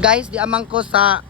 Guys, di amang ko sa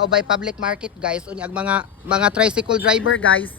Ubay Public Market guys, unya mga tricycle driver guys.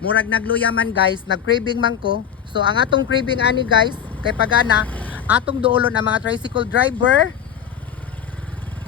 Murag nagluyaman guys, nag-craving man ko. So ang atong craving ani guys, kay pagana atong duolon ang mga tricycle driver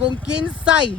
kung kinsay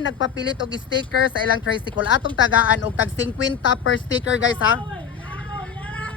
nagpapilit og sticker sa ilang tricycle, atong tagaan og tag 50 per sticker guys ha.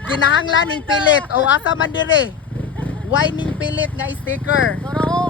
Kinahanglan ning pilit o asa man dire. Why ning pilit nga sticker? Oh.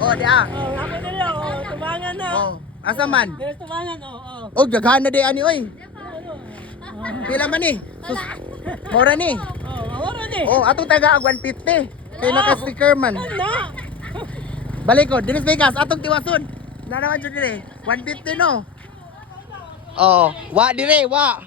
Oh, dia. Ako nila, tubangan na. Oh, asa man? Pero tubangan, Oh, daghan na di ani oy. Pila man ni? Mura ni. Mawara ni. Oh, atong taga 150. Kay naka-sticker man. Na. Balik ko, dinis Vegas, atong tiwason. Na naman jud dire. 150 no. Oh, wa dire, wa.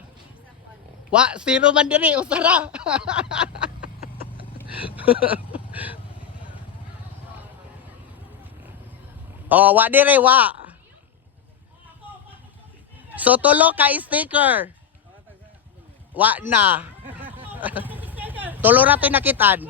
Wa, zero man dire, usara. Oh, wa dire, wa. So tulo ka sticker. Wa na. Tulo ra tay nakitan.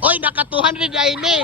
Oy, naka 200 ay ni.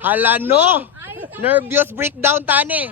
Hala no. Nervous breakdown tani.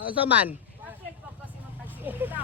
Asa man?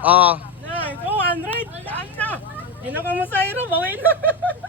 Oh. Na, 200. Ano? Gino ko mo sa iro, bawin.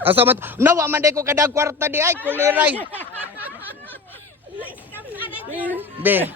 Asa man? Nawa man day ko kada kwarta di ay kuliray. Be.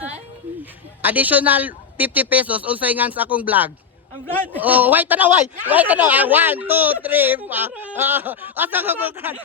Additional 50 pesos unsay ngan sa akong vlog. Ang blood. Oh, wait na. 1, 2, 3, 4. Asa ko kan?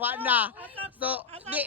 Wa na. So, di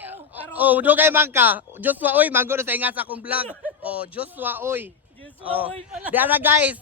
oh, dugay man ka. Joshua oy, manggo na sa ingat sa akong vlog. Oh, Joshua oy. Oh, diara guys.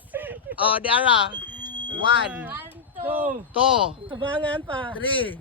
Oh, diara. 1, 2, Tubangan pa. 3.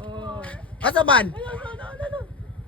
Oh. Asa man?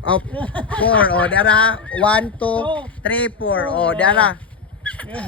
Oh, 4. Oh, diara. 1, 2, 3, 4. Oh, diara.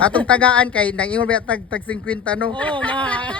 Atong tagaan kay nang ingon ba tag 50 no. Oh, na.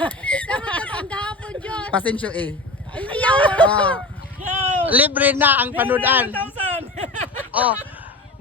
Pasensyo eh. Ayaw. Oh, libre na ang panudan. 1,000. Oh,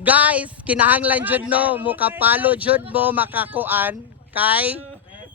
guys, kinahanglan jud no mo kapalo jud mo makakuan kay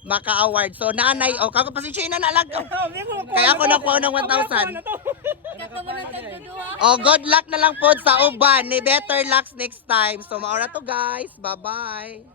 maka-award. So nanay, oh kako pasensyo na nalag. Kaya ako nakuha ng 1,000. Oh, good luck na lang pod sa uban. Ni better luck next time. So maura to guys. Bye-bye.